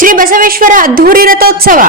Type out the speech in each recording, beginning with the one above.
ಶ್ರೀ ಬಸವೇಶ್ವರ ಅದ್ಧೂರಿ ರಥೋತ್ಸವ.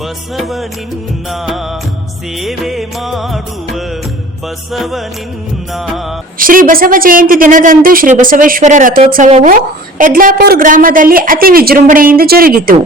ಬಸವನಿನ್ನ ಸೇವೆ ಮಾಡುವ ಬಸವನಿನ್ನ. ಶ್ರೀ ಬಸವ ಜಯಂತಿ ದಿನದಂದು ಶ್ರೀ ಬಸವೇಶ್ವರ ರಥೋತ್ಸವವು ಯದ್ಲಾಪುರ ಗ್ರಾಮದಲ್ಲಿ ಅತಿ ವಿಜೃಂಭಣೆಯಿಂದ ಜರುಗಿತು.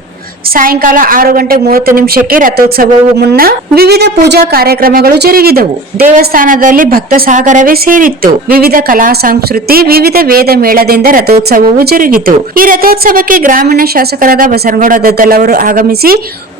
ಸಾಯಂಕಾಲ 6:30 ರಥೋತ್ಸವವು ಮುನ್ನ ವಿವಿಧ ಪೂಜಾ ಕಾರ್ಯಕ್ರಮಗಳು ಜರುಗಿದವು. ದೇವಸ್ಥಾನದಲ್ಲಿ ಭಕ್ತ ಸಾಗರವೇ ಸೇರಿತ್ತು. ವಿವಿಧ ಕಲಾ ಸಂಸ್ಕೃತಿ, ವಿವಿಧ ವೇದ ಮೇಳದಿಂದ ರಥೋತ್ಸವವು ಜರುಗಿತು. ಈ ರಥೋತ್ಸವಕ್ಕೆ ಗ್ರಾಮೀಣ ಶಾಸಕರಾದ ಬಸನಗೌಡ ದದ್ದಲ್ ಅವರು ಆಗಮಿಸಿ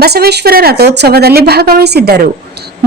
ಬಸವೇಶ್ವರ ರಥೋತ್ಸವದಲ್ಲಿ ಭಾಗವಹಿಸಿದ್ದರು.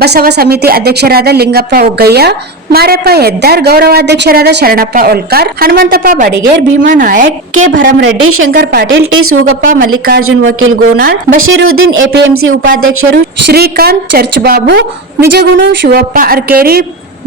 ಬಸವ ಸಮಿತಿ ಅಧ್ಯಕ್ಷರಾದ ಲಿಂಗಪ್ಪ ಒಗ್ಗಯ್ಯ, ಮಾರಪ್ಪ ಎದ್ದಾರ್, ಗೌರವಾಧ್ಯಕ್ಷರಾದ ಶರಣಪ್ಪ ಒಲ್ಕಾರ್, ಹನುಮಂತಪ್ಪ ಬಡಿಗೇರ್, ಭೀಮಾ ನಾಯಕ್, ಕೆ ಭರಂ ರೆಡ್ಡಿ, ಶಂಕರ್ ಪಾಟೀಲ್, ಟಿ ಸೂಗಪ್ಪ, ಮಲ್ಲಿಕಾರ್ಜುನ್ ವಕೀಲ್ ಗೋನಾಳ್, ಬಶೀರುದ್ದೀನ್, ಎಪಿಎಂಸಿ ಉಪಾಧ್ಯಕ್ಷರು ಶ್ರೀಕಾಂತ್ ಚರ್ಚ್ಬಾಬು, ನಿಜಗುಣ ಶಿವಪ್ಪ ಅರ್ಕೇರಿ,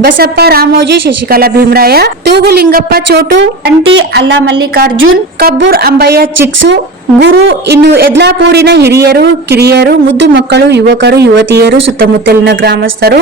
ಬಸಪ್ಪ ರಾಮೋಜಿ, ಶಶಿಕಲಾ ಭೀಮರಾಯ, ತೂಗು ಲಿಂಗಪ್ಪ ಚೋಟು, ಅಂಟಿ ಅಲ್ಲಾ ಮಲ್ಲಿಕಾರ್ಜುನ್, ಕಬ್ಬೂರ್ ಅಂಬಯ್ಯ ಚಿಕ್ಸು, ಗುರು, ಇನ್ನು ಯದ್ಲಾಪೂರಿನ ಹಿರಿಯರು, ಕಿರಿಯರು, ಮುದ್ದು ಮಕ್ಕಳು, ಯುವಕರು, ಯುವತಿಯರು, ಸುತ್ತಮುತ್ತಲಿನ ಗ್ರಾಮಸ್ಥರು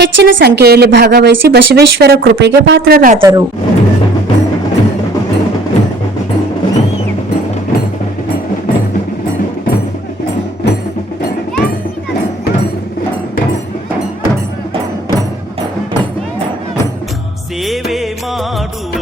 ಹೆಚ್ಚಿನ ಸಂಖ್ಯೆಯಲ್ಲಿ ಭಾಗವಹಿಸಿ ಬಸವೇಶ್ವರ ಕೃಪೆಗೆ ಪಾತ್ರರಾದರು. ಸೇವೆ ಮಾಡುವ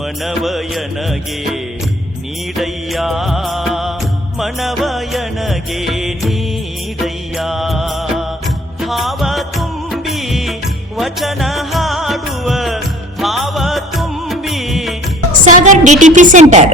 ಮನವಯನಗೆ ನೀಡಯ್ಯ, ಮನವಯನಗೆ ನೀಡಯ್ಯ. ಭಾವ ತುಂಬಿ ವಚನ ಹಾಡುವ ಭಾವ ತುಂಬಿ. Sagar DTP centre.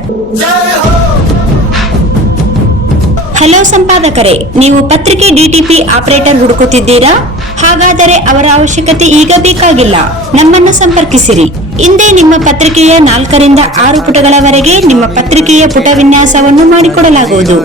ಹಲೋ ಸಂಪಾದಕರೇ, ನೀವು ಪತ್ರಿಕೆ ಡಿಟಿಪಿ ಆಪರೇಟರ್ ಹುಡುಕುತ್ತಿದ್ದೀರಾ? ಹಾಗಾದರೆ ಅವರ ಅವಶ್ಯಕತೆ ಈಗ ಬೇಕಾಗಿಲ್ಲ. ನಮ್ಮನ್ನು ಸಂಪರ್ಕಿಸಿರಿ. ಇಂದೇ ನಿಮ್ಮ ಪತ್ರಿಕೆಯ 4ರಿಂದ 6 ಪುಟಗಳವರೆಗೆ ನಿಮ್ಮ ಪತ್ರಿಕೆಯ ಪುಟ ವಿನ್ಯಾಸವನ್ನು ಮಾಡಿಕೊಡಲಾಗುವುದು.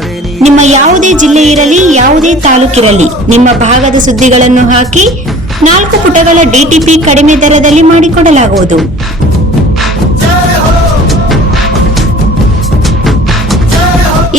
ನಿಮ್ಮ ಯಾವುದೇ ಜಿಲ್ಲೆ ಇರಲಿ, ಯಾವುದೇ ತಾಲೂಕಿರಲಿ, ನಿಮ್ಮ ಭಾಗದ ಸುದ್ದಿಗಳನ್ನು ಹಾಕಿ 4 ಪುಟಗಳ ಡಿಟಿಪಿ ಕಡಿಮೆ ದರದಲ್ಲಿ ಮಾಡಿಕೊಡಲಾಗುವುದು.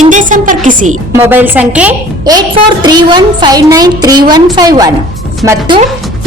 ಇಂದೇ ಸಂಪರ್ಕಿಸಿ. ಮೊಬೈಲ್ ಸಂಖ್ಯೆ 8431593151 ಮತ್ತು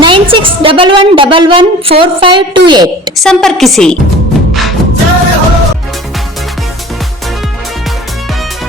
9611114528 ಸಂಪರ್ಕಿಸಿ.